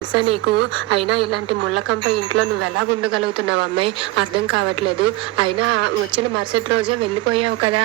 తెలుసా నీకు? అయినా ఇలాంటి ముళ్ళకంప ఇంట్లో నువ్వెలా ఉండగలుగుతున్నావు అమ్మాయి? అర్థం కావట్లేదు. అయినా వచ్చిన మరుసటి రోజే వెళ్ళిపోయావు కదా!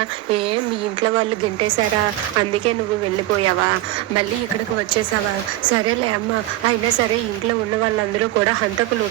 మీ ఇంట్లో వాళ్ళు గెంటేశారా? అందుకే నువ్వు వెళ్ళిపోయావా? మళ్ళీ ఇక్కడికి వచ్చేసావా? సరేలే అమ్మ. అయినా సరే ఇంట్లో ఉన్న వాళ్ళందరూ కూడా హంతకులు.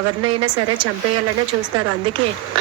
ఎవరినైనా సరే చంపేయాలనే చూస్తారు.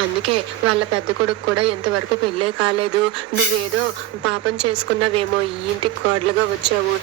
అందుకే వాళ్ళ పెద్ద కొడుకు కూడా ఇంతవరకు పెళ్ళే కాలేదు. నువ్వేదో పాపం చేసుకున్నావేమో ఈ ఇంటికి కోడలుగా వచ్చావు.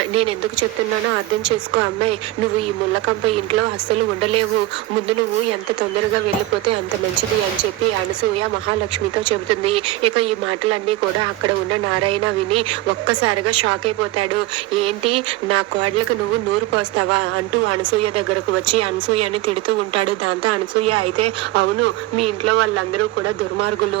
నేనెందుకు చెప్తున్నానో అర్థం చేసుకో అమ్మాయి. నువ్వు ఈ ముళ్ళకంప ఇంట్లో అస్సలు ఉండలేవు. ముందు నువ్వు ఎంత తొందరగా వెళ్ళిపోతే అంత మంచిది అని చెప్పి అనసూయ మహాలక్ష్మితో చెబుతుంది. ఇక ఈ మాటలన్నీ కూడా అక్కడ ఉన్న నారాయణ విని ఒక్కసారిగా షాక్ అయిపోతాడు. ఏంటి, నా కోడలకు నువ్వు నూరు పోస్తావా అంటూ అనసూయ దగ్గరకు వచ్చి అనసూయని తిడుతూ ఉంటాడు. దాంతో అనసూయ అయితే అవును, మీ ఇంట్లో వాళ్ళందరూ కూడా దుర్మార్గులు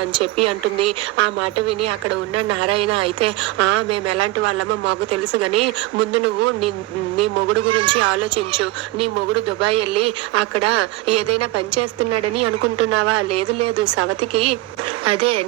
అని చెప్పి అంటుంది. ఆ మాట విని అక్కడ ఉన్న నారాయణ అయితే మేము ఎలాంటి వాళ్ళమో మాకు తెలుసు గాని ముందు నువ్వు నీ మొగుడు గురించి ఆలోచించు. నీ మొగుడు దుబాయ్ వెళ్ళి అక్కడ ఏదైనా పని చేస్తున్నాడని అనుకుంటున్నావా? లేదు,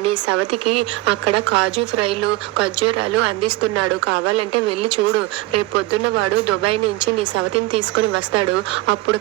నీ సవతికి అక్కడ కాజు ఫ్రైలు ఖర్జూరాలు అందిస్తున్నాడు. కావాలంటే వెళ్ళి చూడు. రేపు పొద్దున్న వాడు దుబాయ్ నుంచి నీ సవతిని తీసుకుని వస్తాడు. అప్పుడు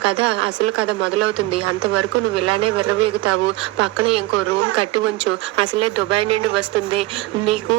అసలు కథ మొదలవుతుంది. అంతవరకు నువ్వు ఇలానే విర్రవీగుతావు. పక్కన ఇంకో రూమ్ కట్టి ఉంచు. అసలే దుబాయ్ నుండి వస్తుంది, నీకు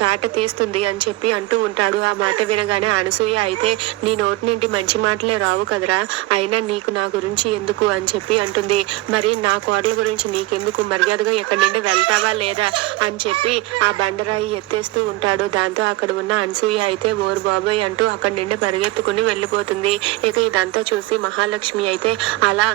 తాట తీస్తుంది అని చెప్పి అంటూ ఉంటాడు. ఆ మాట వినగానే అనసూయ అయితే నీ నోటి నుండి మంచి మాటలే రావు కదరా, అయినా నీకు నా గురించి ఎందుకు అని చెప్పి అంటుంది. మరి నా కోడల గురించి నీకెందుకు? మర్యాదగా ఎక్కడి నుండి వెళ్తావా లేదా అని చెప్పి ఆ బండరాయి ఎత్తేస్తూ ఉంటాడు. దాంతో అక్కడ ఉన్న అనసూయ అయితే ఓరు బాబోయ్ అంటూ అక్కడి నుండి పరిగెత్తుకుని వెళ్ళిపోతుంది. ఇక ఇదంతా చూసి మహాలక్ష్మి అయితే అలా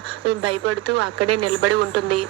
భయపడుతూ అక్కడే నిలబడి ఉంటుంది.